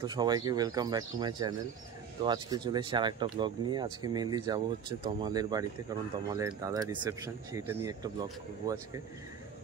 তো সবাইকে welcome back to my channel. তো আজকে চলে এসেছি আর একটা ব্লগ নিয়ে। আজকে মেনলি যাব হচ্ছে তমালের বাড়িতে, কারণ তমালের দাদার রিসেপশন, সেইটা নিয়ে একটা ব্লগ করবো আজকে।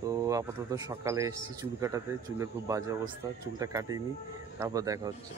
তো আপাতত সকালে এসেছি চুল কাটাতে, চুলের খুব বাজে অবস্থা, চুলটা কাটিনি, তারপর দেখা হচ্ছে।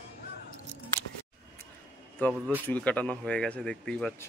তো আপাতত চুল কাটানো হয়ে গেছে, দেখতেই পাচ্ছ।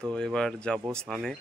তো এবার যাব স্নানে,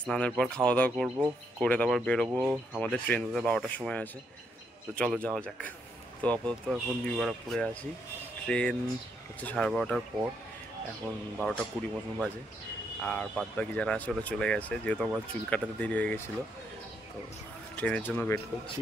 স্নানের পর খাওয়া দাওয়া করবো, করে তারপর বেরোবো। আমাদের ট্রেন 12টার সময় আছে, তো চলো যাওয়া যাক। তো আপাতত এখন নিউ ব্যারাকপুরে আছি, ট্রেন হচ্ছে 12:30টার পর, এখন 12:20 মতন বাজে। আর বাদ বাকি যারা আছে ওরা চলে গেছে, যেহেতু আমার চুল কাটাতে দেরি হয়ে গেছিলো। তো ট্রেনের জন্য ওয়েট করছি,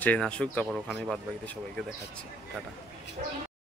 ট্রেন আসুক তারপর ওখানে বাদ বাকিতে সবাইকে দেখাচ্ছি। টাটা।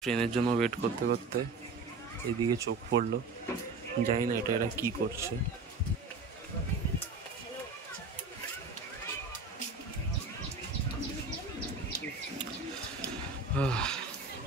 ট্রেনের জন্য ওয়েট করতে করতে এইদিকে চোখ পড়লো, জানি না এরা কি করছে।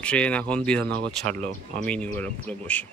ট্রেন এখন বিধাননগর ছাড়লো, আমি নিউ ব্যারাকপুরে বসে।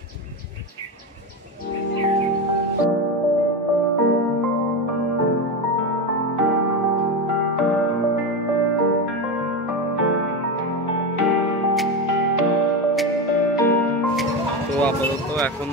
তো আপাতত এখন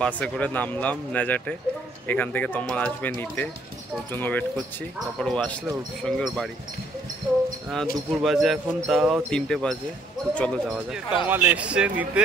বাসে করে নামলাম নেজাটে, এখান থেকে তমাল আসবে নিতে, ওর জন্য ওয়েট করছি। তারপর ও আসলে ওর সঙ্গে ওর বাড়ি। দুপুর বাজে এখন, তাও 3টে বাজে। তো চলো যাওয়া যায়। তমাল এসছে নিতে,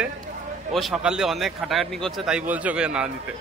ও সকালে অনেক খাটাখাটনি করছে, তাই বলছে ওকে না নিতে।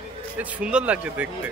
সুন্দর লাগছে দেখতে।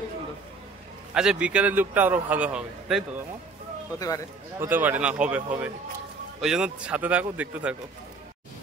আচ্ছা বিকেলের লুকটা আরো ভালো হবে, তাই তো? তোমার হতে পারে, হতে পারে না, হবে হবে। ওই জন্য সাথে থাকো, দেখতে থাকো।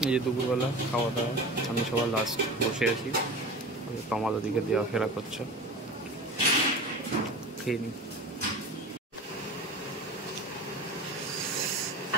এই যে দুপুরবেলা খাওয়া দাওয়া, আমি সবার লাস্ট বসে আছি, তমাল ওদিকে দেওয়া ফেরা করছে, খেয়ে নি।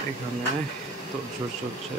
এখানে তোড়জোড় চলছে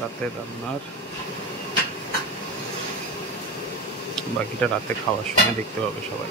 রাতে রান্নার, বাকিটা রাতে খাওয়ার সময় দেখতে পাবে সবাই।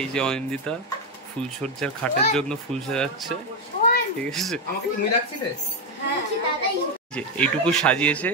এই যে অনিন্দিতা ফুলসজ্জার খাটের জন্য ফুল সাজাচ্ছে, ঠিক আছে? যে এইটুকু সাজিয়েছে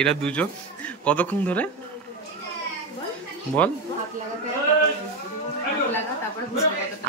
এরা দুজন, কতক্ষণ ধরে বল?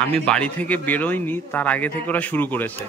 আমি বাড়ি থেকে বেরোইনি তার আগে থেকে ওরা শুরু করেছে,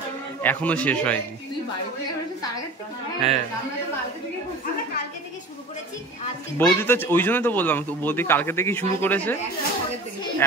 এখনো শেষ হয়নি। হ্যাঁ বৌদি তো ওই জন্য তো বললাম, বৌদি কালকে থেকেই শুরু করেছে,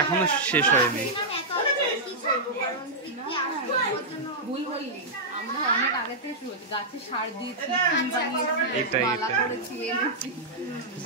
এখনো শেষ হয়নি। এটাই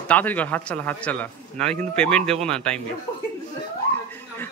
তাড়াতাড়ি কর, হাত চালা হাত চালা, নাহলে কিন্তু পেমেন্ট দেবো না টাইমে।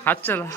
হাত চালা।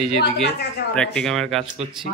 এই যেদিকে প্র্যাকটিকামের কাজ করছি,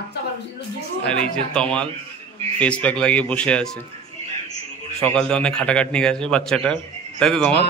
আর এই যে তমাল ফেস প্যাক লাগিয়ে বসে আছে। সকাল থেকে অনেক খাটাখাটনি গেছে বাচ্চাটার, তাই তো তমাল?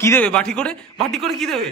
কি দেবে বাটি করে? বাটি করে কি দেবে?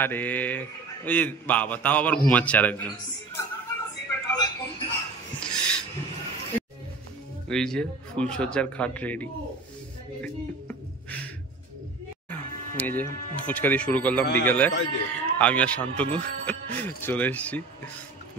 আরে ওই যে বাবা, তাও আবার ঘুমাচ্ছে আর একজন। এই যে ফুলসজ্জার খাট রেডি। এই যে ফুচকা দিয়ে শুরু করলাম বিকেলে, আমি আর শান্তনু চলে এসেছি।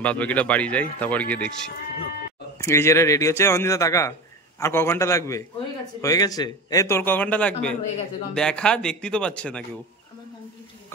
বাদ বাকিটা বাড়ি যাই, তারপর গিয়ে দেখছি। এই যে রেডি হচ্ছে। অনিতা টাকা আর ক ঘন্টা লাগবে? হয়ে গেছে। এই তোর ক ঘন্টা লাগবে? দেখা দেখতেই তো পাচ্ছে না কেউ।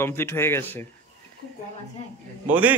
কমপ্লিট হয়ে গেছে। বৌদি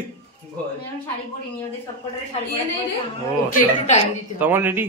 তোমার রেডি?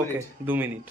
ওকে 2 মিনিট।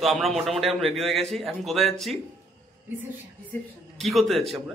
তো আমরা মোটামুটি এখন রেডি হয়ে গেছি। এখন কোথায় যাচ্ছি? কি করতে যাচ্ছি আমরা?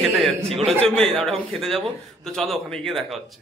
খেতে যাচ্ছি, ওটা হচ্ছে মেইন। আমরা এখন খেতে যাবো, তো চলো ওখানে গিয়ে দেখা হচ্ছে।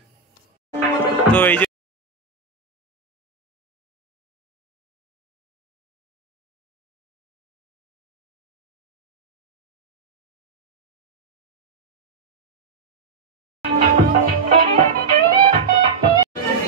তো এই যে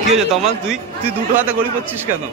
কি হয়েছে তমাল, তুই দুটো হাতে গড়ি করছিস কেন?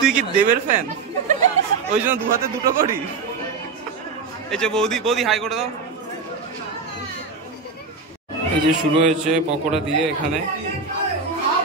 তুই কি দেবের ফ্যান? ওই জন্য 2 হাতে 2টো গড়ি। এই যে বৌদি হাই করে দাও। এই যে শুরু হয়েছে পকোড়া দিয়ে এখানে,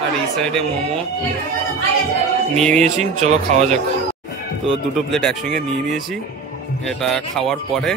আর এই সাইডে মোমো নিয়ে নিয়েছি, চলো খাওয়া যাক। তো দুটো প্লেট একসঙ্গে নিয়ে নিয়েছি, এটা খাওয়ার পরে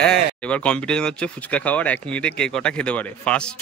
হ্যাঁ এবার কম্পিটিশন হচ্ছে ফুচকা খাওয়ার, 1 মিনিটে কে কটা খেতে পারে। ফার্স্ট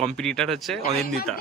কম্পিটিটর হচ্ছে অনিন্দিতা।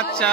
আচ্ছা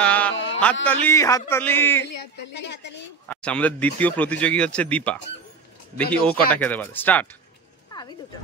হাততালি হাততালি। আচ্ছা আমাদের দ্বিতীয় প্রতিযোগী হচ্ছে দীপা, দেখি ও কটা খেতে পারে। স্টার্ট। আমি দুটো।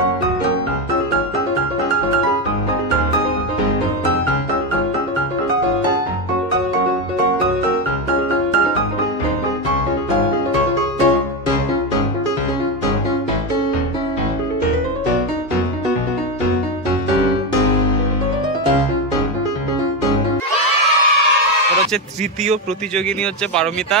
তৃতীয় প্রতিযোগিনী হচ্ছে পারমিতা,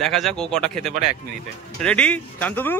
দেখা যাক ও কটা খেতে পারে 1 মিনিটে। রেডি শান্তনু?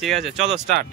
ঠিক আছে চলো স্টার্ট।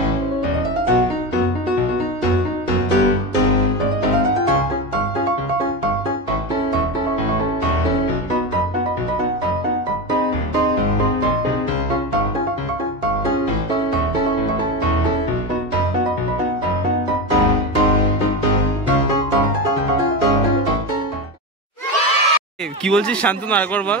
কি বলছিস শান্তনু? আরেকবার বল।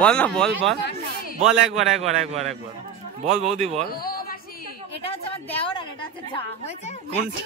বল না, বল বল বল, একবার একবার একবার একবার বল বৌদি বল। এটা হচ্ছে আমার দেওর আর এটা হচ্ছে যা। হয়েছে? কোনটা?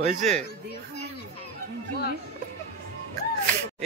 হয়েছে।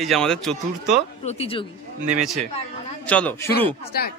এই যে আমাদের চতুর্থ প্রতিযোগী নেমেছে, চলো শুরু। স্টার্ট।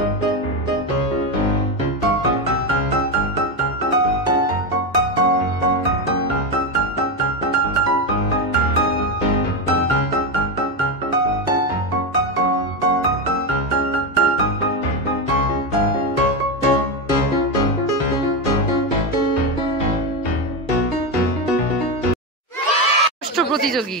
প্রতিযোগী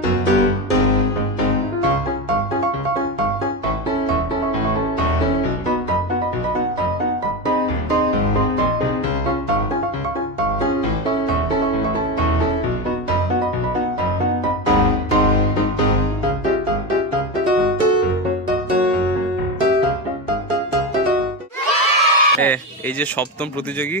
এই যে সপ্তম প্রতিযোগী।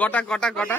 কটা কটা কটা?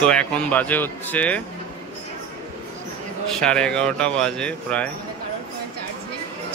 তো এখন বাজে হচ্ছে 11:30 বাজে প্রায়।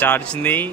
চার্জ নেই,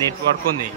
নেটওয়ার্কও নেই।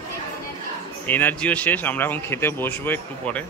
এনার্জিও শেষ, আমরা এখন খেতে বসবো একটু পরে।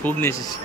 খুব নেচেছি।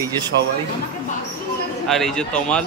এই যে সবাই, আর এই যে তমাল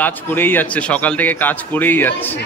কাজ করেই যাচ্ছে, সকাল থেকে কাজ করেই যাচ্ছে।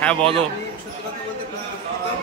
হ্যাঁ বলো।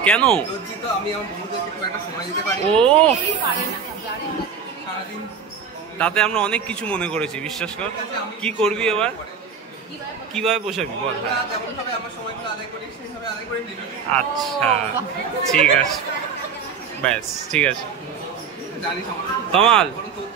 কেন? ও তাতে আমরা অনেক কিছু মনে করেছি, বিশ্বাস কর। কি করবি এবার, কিভাবে পোষাবি বল? আচ্ছা ঠিক আছে, ব্যাস ঠিক আছে। তমাল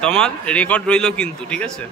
তমাল রেকর্ড রইলো কিন্তু, ঠিক আছে?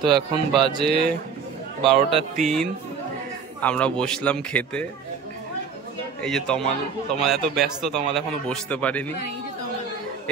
তো এখন বাজে 12:03, আমরা বসলাম খেতে। এই যে তমাল, তমাল এত ব্যস্ত, তমাল এখনো বসতে পারেনি।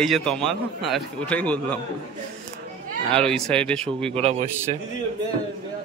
এই যে তমাল, আর ওটাই বললাম। আর ওই সাইডে সৌভিকরা বসছে,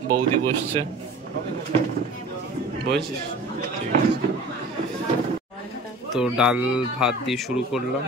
বৌদি বসছে। বুঝছিস? তো ডাল ভাত দিয়ে শুরু করলাম।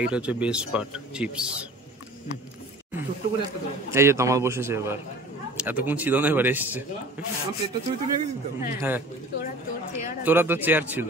এইটা হচ্ছে বেস্ট পার্ট, চিপস। এই যে তমাল বসেছে, এবার এতক্ষণ ছিল না, এবার এসছে। হ্যাঁ তোরা তো চেয়ার ছিল।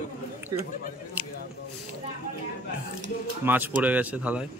মাছ পড়ে গেছে থালায়।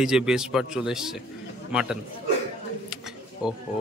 এই যে বেস্ট পার্ট চলে এসছে, মাটন। ওহো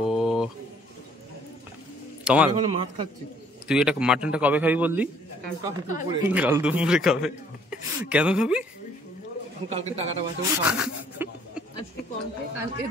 তমাল, মাছ খাচ্ছি। তুই এটা মাটনটা কবে খাবি বললি? কাল দুপুরে খাবে। কেন খাবি? কালকে টাকাটা বাঁচাবো। আজকে কম খেয়ে কালকে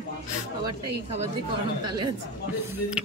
খাবারটা এই খাবার দিয়ে করানোর তালে আছে।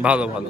ভালো ভালো।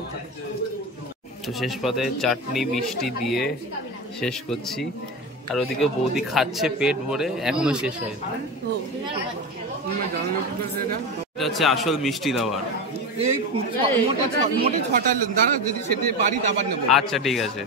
তো শেষ পাতে চাটনি মিষ্টি দিয়ে শেষ করছি। আর ওদিকে বৌদি খাচ্ছে পেট ভরে, এখনো শেষ হয়নি। এটা হচ্ছে আসল মিষ্টি দেওয়ার। এই মোটে 6টা দাঁড়া, যদি সেটা পারি আবার নেবো। আচ্ছা ঠিক আছে,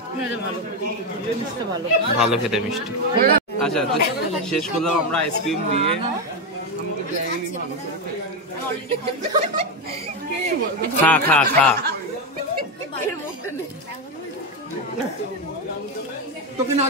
ভালো খেতে মিষ্টি। আচ্ছা তো শেষ করলাম আমরা আইসক্রিম দিয়ে। খা খা খা। তোকে না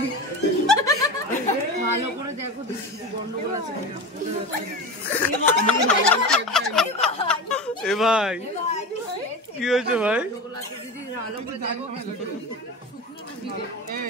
ভালো করে দেখো, গন্ডগোল আছে। এ ভাই কি হয়েছে ভাই?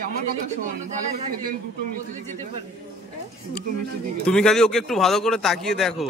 আমার কথা শোন, ভালো করে খেতে দুটো মিষ্টি দিবি। তুমি খালি ওকে একটু ভালো করে তাকিয়ে দেখো।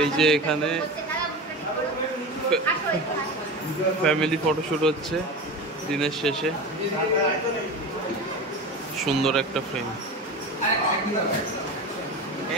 এই যে এখানে ফ্যামিলি ফটোশুট হচ্ছে দিনের শেষে। সুন্দর একটা ফ্রেম।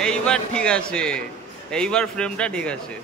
এইবার ঠিক আছে, এইবার ফ্রেমটা ঠিক আছে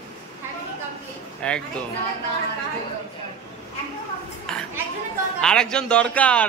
একদম। আরেকজন দরকার,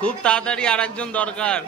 খুব তাড়াতাড়ি আরেকজন দরকার।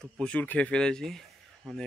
তো প্রচুর খেয়ে ফেলেছি, মানে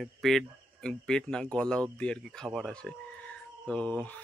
পেট না গলা অবধি আর কি খাবার আছে। তো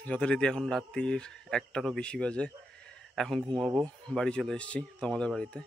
যথারীতি এখন রাত্রির 1টারও বেশি বাজে, এখন ঘুমাবো। বাড়ি চলে এসেছি তোমাদের বাড়িতে।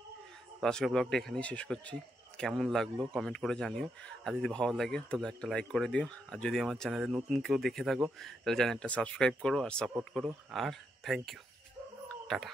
তো আজকের ব্লগটা এখানেই শেষ করছি। কেমন লাগলো কমেন্ট করে জানিও, আর যদি ভালো লাগে তাহলে একটা লাইক করে দিও। আর যদি আমার চ্যানেলে নতুন কেউ দেখে থাকো তাহলে চ্যানেলটা সাবস্ক্রাইব করো আর সাপোর্ট করো। আর থ্যাংক ইউ, টাটা।